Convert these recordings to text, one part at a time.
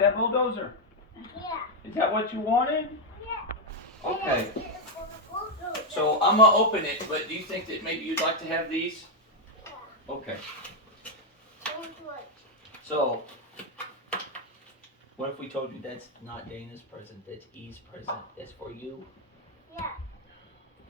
that bulldozer? Yeah. Is that what you wanted? Yeah. Okay. So I'm gonna open it, but do you think that maybe you'd like to have these? Yeah. Okay. So, what if we told you that's not Dana's present, that's E's present, that's for you? Yeah.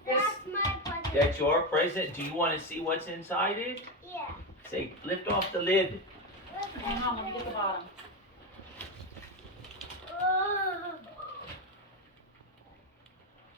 That's my present. That's your present? Do you want to see what's inside it? Yeah. Say, lift off the lid. Hang on, let me get the bottom. Oh.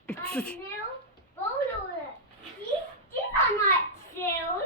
I know. Bulldozer. These are not shoes.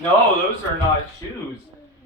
No, those are not shoes.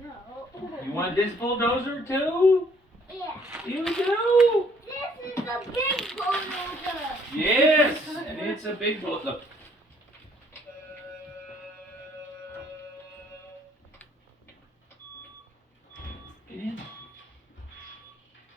No. You want this bulldozer too? Yeah. You do? This is a big bulldozer. Yes, and it's a big bulldozer. Look. Get in.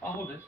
I'll hold this.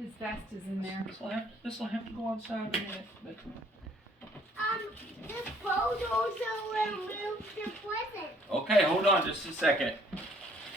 His vest is in there. This will have to go outside in a minute. But... This bulldozer will move the present. Okay, hold on just a second.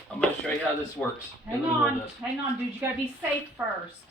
I'm going to show you how this works. Hang on, dude. You gotta be safe first.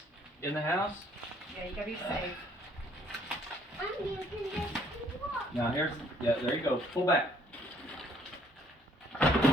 In the house? Yeah, you gotta be safe. I'm using this to walk. Now here's, yeah, there you go. Pull back. Whoa.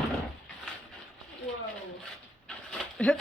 Oh, Here,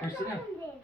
what's sit down. on this?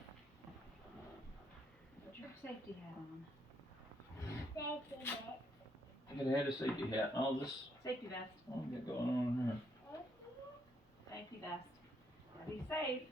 Put your safety hat on. Safety net. I gotta have a safety hat. Oh, this, Safety vest. what's going on here? Safety vest. Gotta be safe.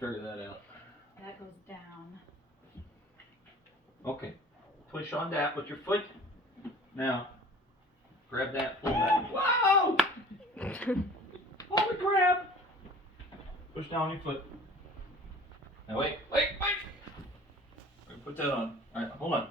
Figure that out. That goes down. Okay. Push on that with your foot. Now, grab that, pull back. Whoa! Holy crap! Push down your foot. Now wait. Put that on. Alright, hold on.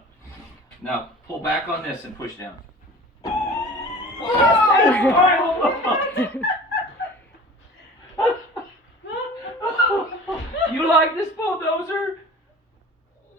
Now, pull back on this and push down. Whoa! Alright, hold on. You like this bulldozer?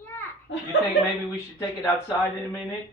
Yeah. You think maybe we should take it outside in a minute?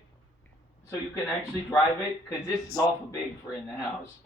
So you can actually drive it? Because this is awful big for in the house.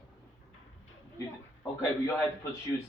Okay, but you'll have to put shoes